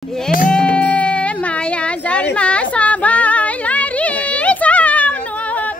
ए माया जन्मा सबैलाई रिसाउनु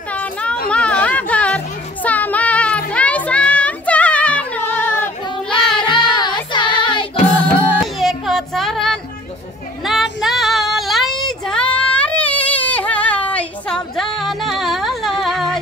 तनाउमा घर समाजलाई सम्झाउनु फुला रसाइको एक चरण नाच्नलाई झरी हाय सबजनालाई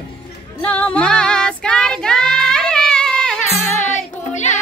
नमस्कार गरे हाय फुला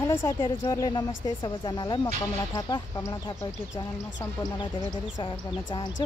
हेलो साथीहरु जोरले नमस्ते सबैजनालाई म कमला थापा युट्युब च्यानलमा सम्पूर्णलाई धेरै धेरै स्वागत गर्न चाहन्छु।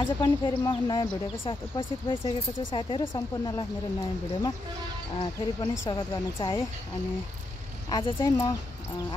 आज पनि फेरि म नयाँ भिडियोको साथ उपस्थित भइसकेको छु। साथीहरु सम्पूर्णलाई मेरो नयाँ भिडियोमा फेरि पनि स्वागत गर्न चाहे। अनि आज चाहिँ म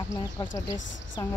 आफ्नो कल्चर ड्रेससँग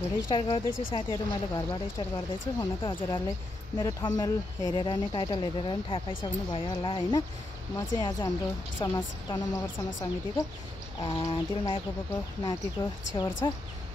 भिडियो स्टार्ट गर्दैछु। साथीहरु मैले घरबाट स्टार्ट गर्दैछु। हुन त हजुरहरुले मेरो थम्बनेल हेरेर नि टाइटल हेरेर नि थाहा पाइसक्नु भयो होला हैन। म चाहिँ आज हाम्रो समाज तनहु मगर समाज समितिको दिलमाया फुपूको नातिको छेवर छ।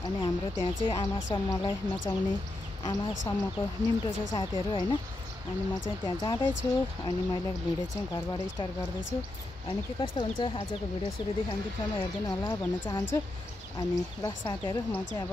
अनि हाम्रो त्यहाँ चाहिँ आमासम्मलाई नचाउने आमासम्मको निम्तो छ साथीहरु हैन। अनि म चाहिँ त्यहाँ जाँदैछु। अनि मैले भिडियो चाहिँ घरबाट स्टार्ट गर्दैछु। अनि के कस्तो हुन्छ आजको भिडियो सुरुदेखि अन्तिमसम्म हेर्दिनु होला भन्न चाहन्छु। अनि ल साथीहरु म चाहिँ अब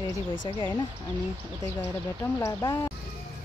रेडी भइसक्यो हैन। अनि उतै गएर भेटौँ ल बा।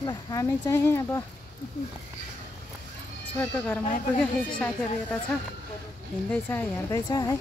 ल हामी चाहिँ अब छोरको घरमा आइपुग्यो। साथीहरु यता छ हिँड्दैछ हेर्दैछ है।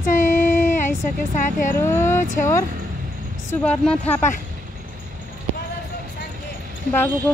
चाहिँ आइसक्यो साथीहरु छेवर सुवर्ण थापा बाबुको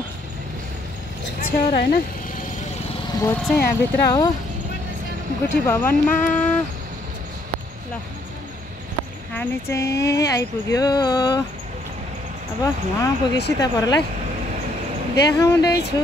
छेवर हैन। भोज चाहिँ यहाँ भित्र हो गुठी भवनमा। ल हामी चाहिँ आइपुग्यो। अब वहाँ पुगेपछि तपाईहरुलाई देखाउँदैछु।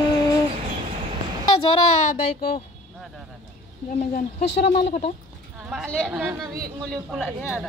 जोरा दाइको जम्मै जानु कसो मालेको त माले मुले पुला दिएर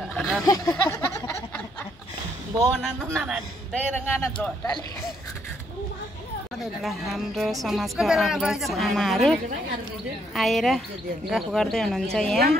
बोना नना डेरगाना जोटाले। हाम्रो समाजको अग्रज आमाहरू आएर गफ गर्दै हुनुहुन्छ। यहाँ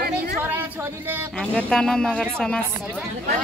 हाम्रो तनहु मगर समाज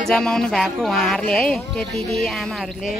जमाउनु भएको उहाँहरूले है। त्यो दिदी आमाहरूले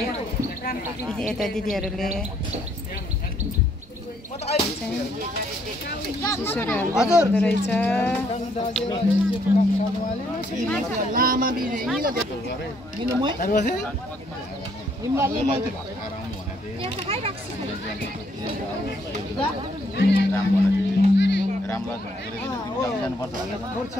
यता दिदीहरूले चिसोहरू हाल्दै हुँदो रहेछ।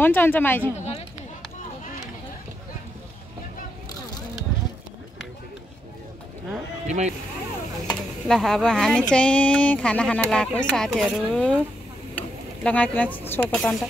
हुन्छ हुन्छ माइजी। ल अब हामी चाहिँ खाना खान लाग्यो साथीहरु। लगाकिन छोको तन्त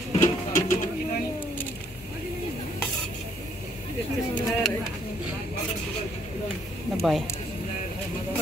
भयो।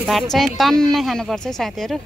भात चाहिँ तन्नै खानुपर्छ साथीहरु।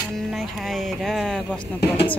तन्नै खाएर बस्नुपर्छ।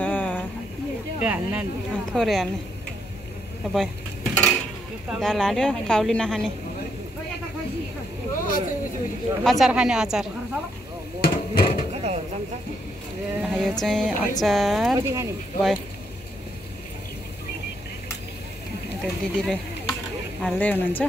थोरै हाल्ने भयो। दाल हाल्यो काउली नखाने अचार खाने अचार। यो चाहिँ अचार भयो। यता दिदीले हाल्दै हुनुहुन्छ।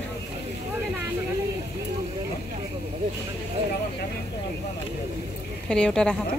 फेरि एउटा राख त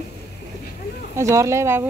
झर्ले बाबु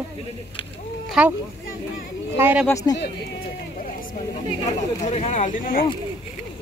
खाऊ खाएर बस्ने।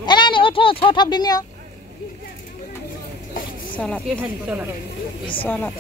ए नानी उठो छो थपिदिने हो। सलाद सलाद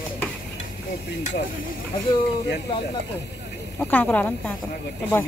काँक्रो हाल नि काँक्रो बस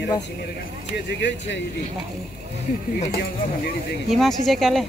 हिमासी चाहिँ क्याले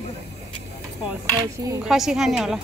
खसी खाने होला।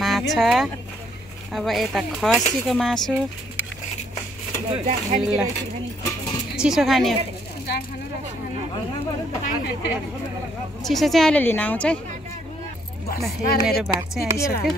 माछा अब यता खसीको मासु। चिसो खाने हो। चिसो चाहिँ अहिले लिन आउँछ है। यो मेरो भाग चाहिँ आइसक्यो।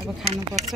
अब खानुपर्छ।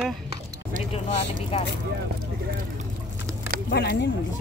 बनाने हुँदैछ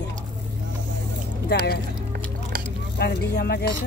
दादा दिशा मजा छ।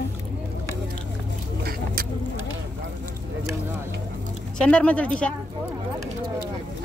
Sender majal disha.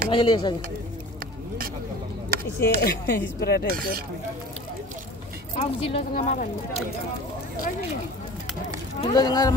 Majal ये सभी इसे स्प्रेड है जो अब जिल्लो सँग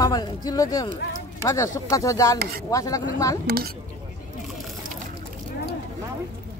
माबन जिल्लो के हजुर सुक्खा छ जाल वासा लाग्ने माल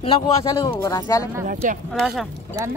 नको वासाले रासाले रासा जान्न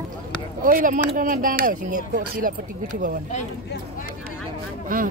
ओइला मनकामा डाँडा होसिङ को तिलापट्टि गुठी भवन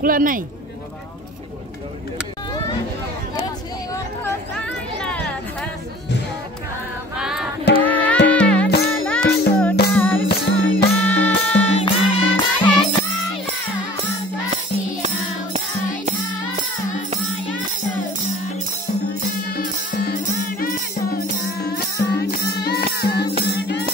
खुला नै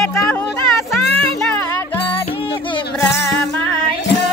केटा हुँदा साइला गरिदिम रमाइलो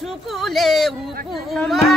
सुकुले हुकुमा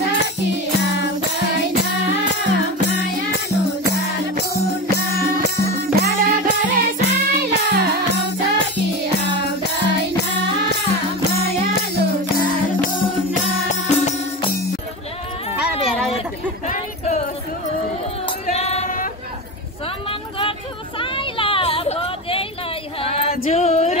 सम्मान गर्छु साइला बजेलाई हजुर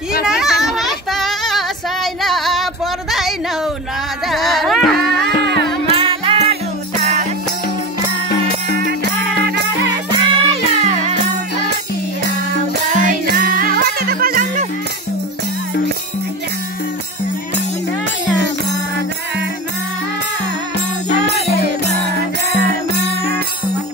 किन अवस्था साइला पर्दैनौ नजरमा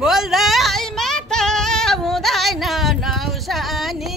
बोल्दै माता हुँदैन नौसानी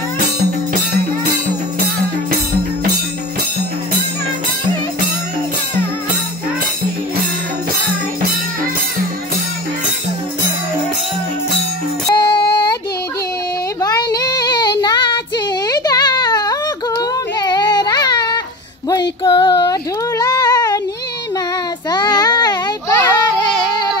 फुलैको ढुलनीमा साई परेर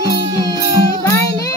दिदी बहिनी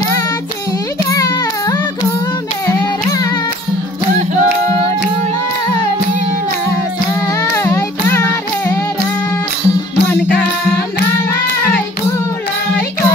नाचिदेऊ घुमेर फुलको ढुलनीमा साई परेर मनकामनालाई फुलैको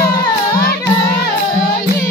डोली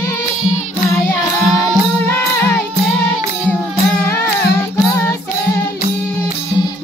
मायालुलाई देउता कोसेली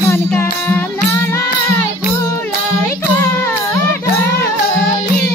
मनकामनालाई फुलैको डोली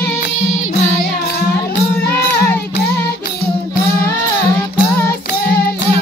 मायालुलाई देउता कोसेली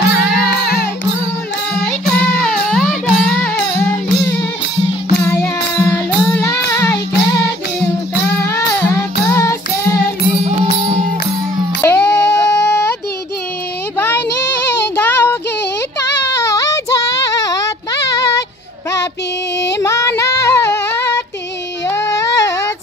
मनकामनालाई फुलैको डोली मायालुलाई देउता कोसेली ए दिदी बहिनी गाउँ गीत झट्नै पापी मनतियो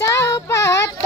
चौपट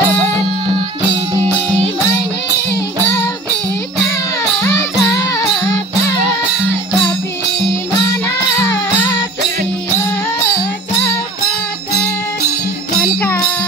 दिदी बहिनी गाउँ गीत झट्नै पापी मनतियो चौपट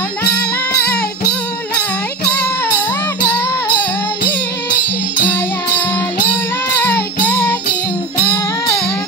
मनकामनालाई फुलैको डोली मायालुलाई देउता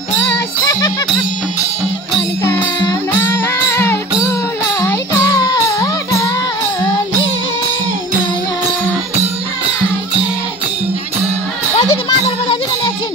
कोसेली मनकामनालाई फुलैको डोली मायालुलाई देउता दिदी मादल बजाइदिनु नि एकछिन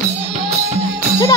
सुन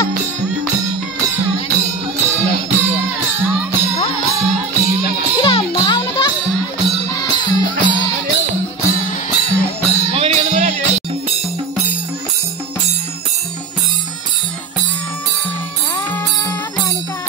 आउनु त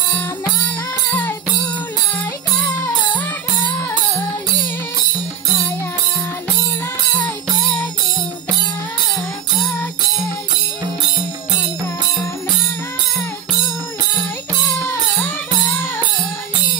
मनकामनालाई फुलैको डोली मायालुलाई देउता कोसेली मनकामनालाई फुलैको डोली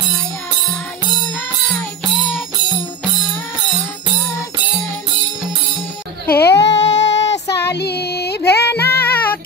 मायालुलाई देउता कोसेली हे साली भेना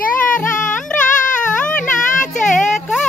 के राम्रो नाचेको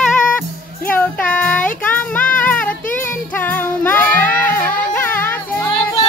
एउटै कम्मर तीन ठाउँमा नाचेको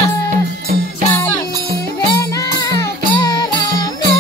साली भेना के राम्रो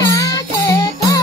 नाचेको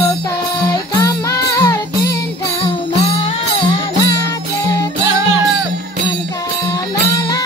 एउटै कम्मर तीन ठाउँमा नाचेको मनकामनालाई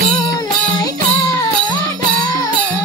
फुलैको डोली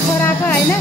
छोराको होइन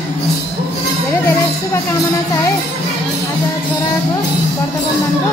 धेरै धेरै शुभकामना छ है आज छोराको वर्धमानको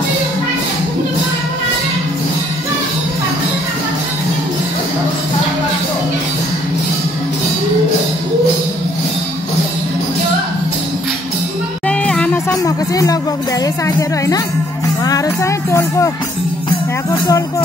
आमासम्मको चाहिँ लगभग धेरै साथीहरू होइन उहाँहरू चाहिँ टोलको यहाँको टोलको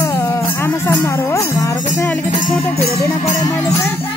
आमासम्महरू हो उहाँहरूको चाहिँ अलिकति फोटो भिडियो दिन पर्यो मैले चाहिँ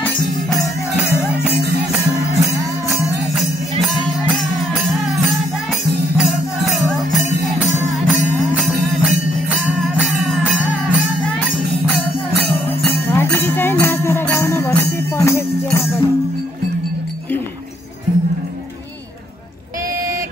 दिदी चाहिँ नाच्न र गाउन भनेपछि पर्फेक्ट जेमा पनि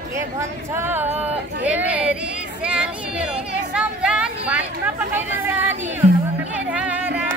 के भन्छ हे मेरी सानी सम्झानी बाटमा पकाउन जानी के धारा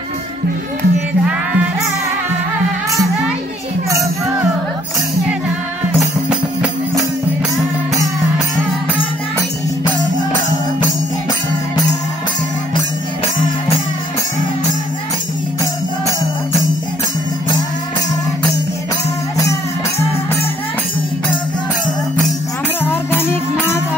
राइनीको भो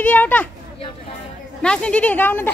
दिदी एउटा नाच्ने दिदी गाउनु त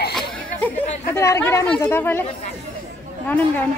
कति गाह्रो गिराउनुहुन्छ तपाईँले गाउनु नि गाउनु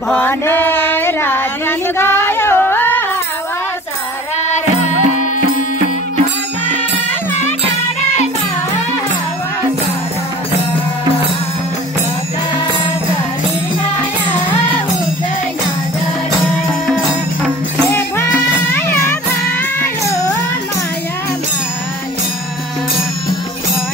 भनेर दिन गयो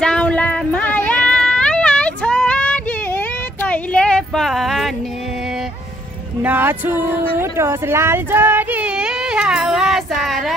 जाउँला मायालाई छोडी कहिले पनि नछुटोस् लाल जोडी हावा सारा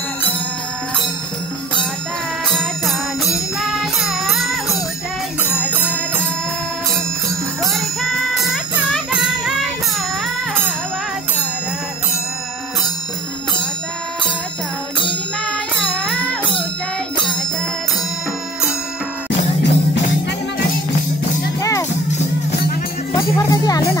हाल्नु न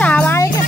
हावा आयो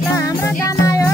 क्या हाम्रो गाना आयो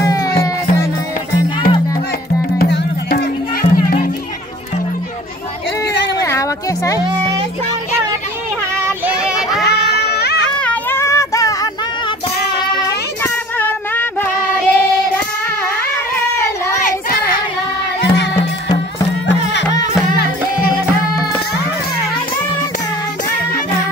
हावा के छ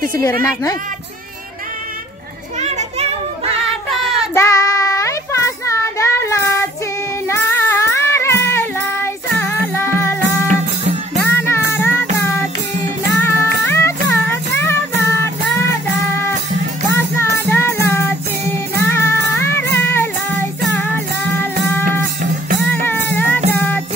त्यसै लिएर नाच्नु है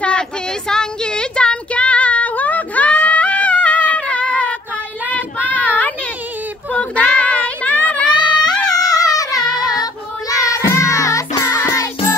साथी संगी जाम क्या हो घर कहिले पनि पुग्दैन र फुल र साइको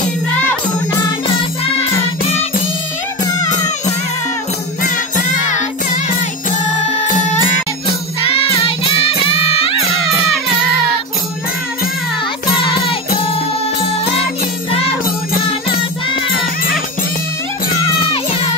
तिम्रो हुन नसक्ने निर्माया हुन कसैको पुग्दैन र फुल र साइको तिम्रो हुन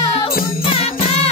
नमस्कार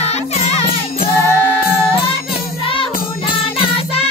गरे हाय फुल र साइको तिम्रो हुन नसक्ने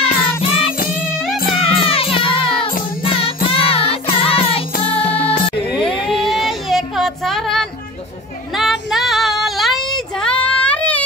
निर्माया हुन कसैको गाउनलाई डरे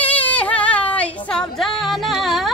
हाय सबजनालाई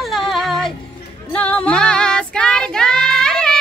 नमस्कार गरे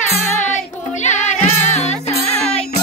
हाय फुल र साइको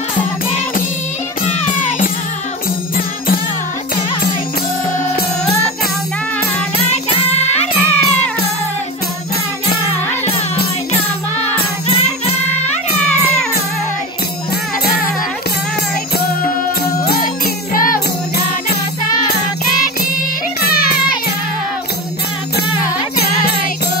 तिम्रो हुन नसक्ने निर्माया हुन कसैको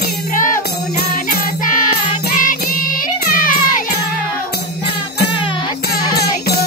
तिम्रो हुन नसक्ने निर्माया हुन कसैको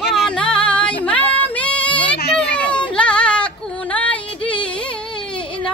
मनैमा मेटुला कुनै दिन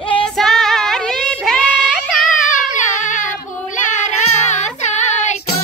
यसरी भेटौँला फुल र साइको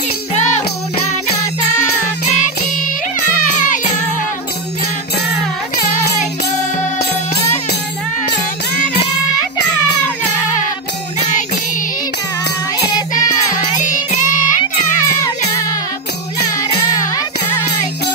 तिम्रो हुन नसक्ने निर्माया हुन कसैको भेटौँला कुनै दिन यसरी भेटौँला फुल र साइको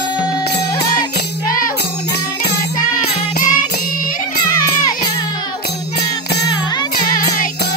तिम्रो हुन नसक्ने निर्माया हुन कसैको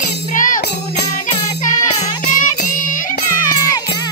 तिम्रो हुन नसक्ने निर्माया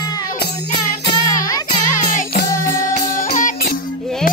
हुन कसैको ए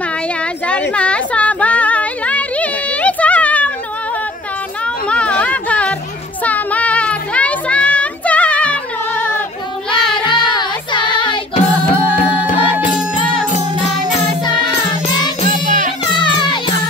माया जलमा सबैलाई रिसाउनु तनाउमा घर समाजलाई सम्झाउनु फुल र साइको तिम्रो हुन नसक्ने निर्माया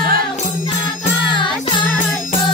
हुन कसैको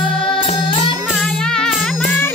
माया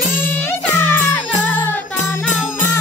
रिसाउनु तनाउमा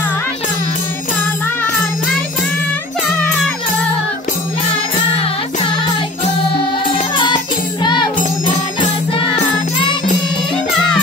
समाजलाई सम्झाउनु फुल र साइको तिम्रो हुन नसक्ने निर्माया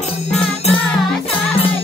हुन कसैको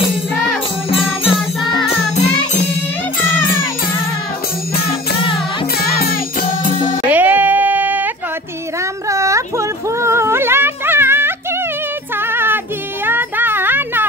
तिम्रो हुन नसक्ने निर्माया हुन कसैको ए कति राम्रो फुल फुल टाकी छ दियो दाना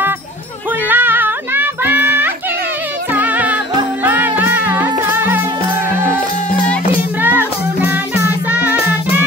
फुलाउन बाँकी छ फुल र साइको तिम्रो हुन नसक्ने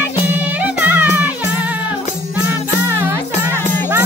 निर्माया हुन कसैको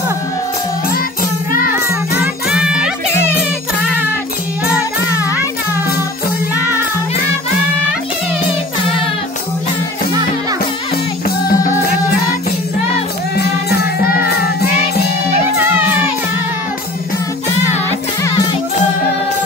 तिम्रो हुन बाँकी छ दियो दाना फुलाउन बाँकी छ फुल र साइको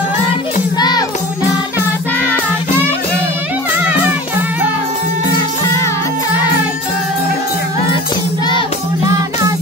तिम्रो हुन नसक्ने निर्माया हुन कसैको तिम्रो हुन नसक्ने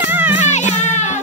निर्माया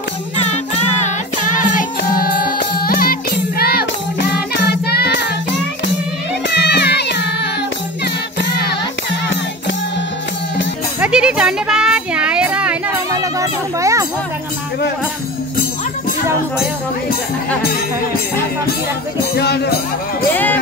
हुन कसैको तिम्रो हुन नसक्ने निर्माया हुन धेरै धन्यवाद यहाँ आएर हैन रमाइलो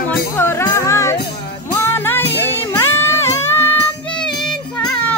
मनको रहर मनैमा दिन्छ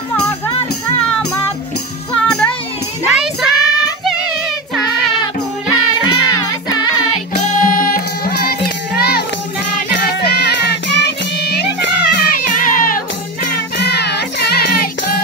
मगर समात सधैँ नै साथिन्छ फुला रसाइको तिम्रो हुन नसके निर्माया हुन कसैको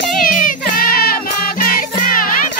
दिन्छ मगर समात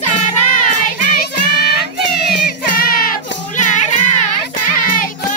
सधैँ नै साथिन्छ फुला रसाइको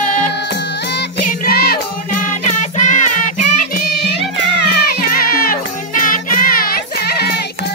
तिम्रो हुन नसके निर्माया हुन कसैको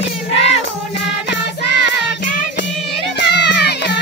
तिम्रो हुन नसके निर्माया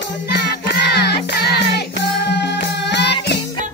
हुन कसैको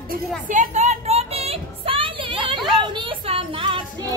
तिम्रो सेतो टोपी साली लाउनी सनासी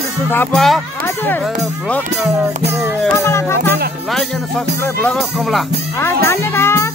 विष्णु थापा हजुर ब्लग के अरे like and subscribe blog of Kamala. धन्यवाद।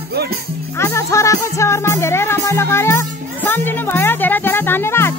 आज छोराको छेउमा धेरै रमाइलो गर्यो, सम्झिनु भयो, धेरै धेरै धन्यवाद।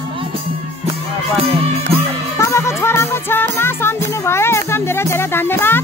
तपाईँको छोराको छेउमा सम्झिनु भयो, एकदम धेरै धेरै धन्यवाद।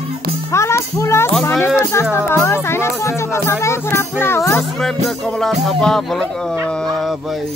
फलोस् फुलोस् भनेको जस्तो होस् होइन, सोचेको सबै कुरा पुरा होस्। Subscribe the Kamala Thapa blog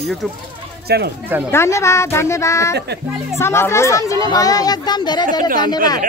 YouTube channel. धन्यवाद धन्यवाद। समाजलाई सम्झिनु भयो, एकदम धेरै धेरै धन्यवाद।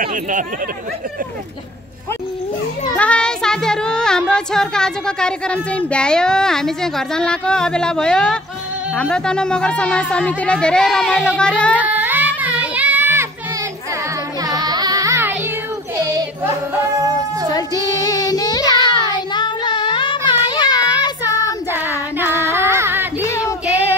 ल है साथीहरू, हाम्रो छेउरको आजको कार्यक्रम चाहिँ भ्यायो। हामी चाहिँ घर जान लागेको अबेला भयो। हाम्रो तनहु मगर समाज समितिले धेरै रमाइलो गर्यो।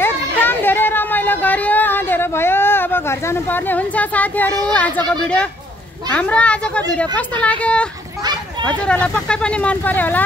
एकदम धेरै रमाइलो गर्यो, अँधेरो भयो, अब घर जानुपर्ने हुन्छ साथीहरू। आजको भिडियो हाम्रो आजको भिडियो कस्तो लाग्यो हजुरहरूलाई पक्कै पनि मन पर्यो होला।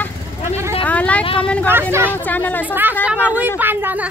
लाइक कमेन्ट गरिदिनु, च्यानललाई सब्सक्राइब गरिदिनु। 5 जना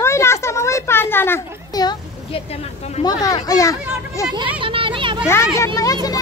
उही लास्टमा उही 5 जना हो। म त यहाँ गेटमा एकछिन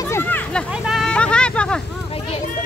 ल पख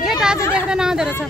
गेट आज देख्दैन, अँधेरो छ।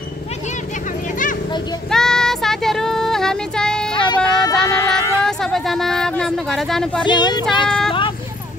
ल साथीहरू, हामी चाहिँ अब जान लाग्यो। सबैजना आफ्नो आफ्नो घर जानुपर्ने हुन्छ।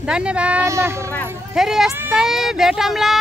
धन्यवाद। फेरि यस्तै भेटौँला।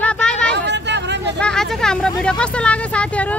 ल बाई बाई। ल आजको हाम्रो भिडियो कस्तो लाग्यो साथीहरू,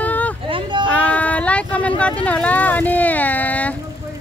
लाइक कमेन्ट गरिदिनु होला। अनि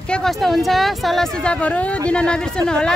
के कस्तो हुन्छ सल्लाह सुझावहरू दिन नबिर्सनु होला।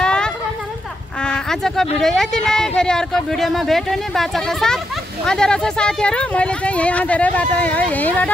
आजको भिडियो यति नै। फेरि अर्को भिडियोमा भेट हुने बाचाको साथ। अँधेरो छ साथीहरू, मैले चाहिँ यहीँ अँधेरोबाट यहीँबाट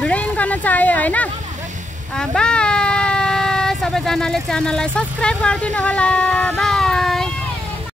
भिडियो इन गर्न चाहेँ होइन। बाई। सबैजनाले च्यानललाई सब्सक्राइब गरिदिनु होला। बाई।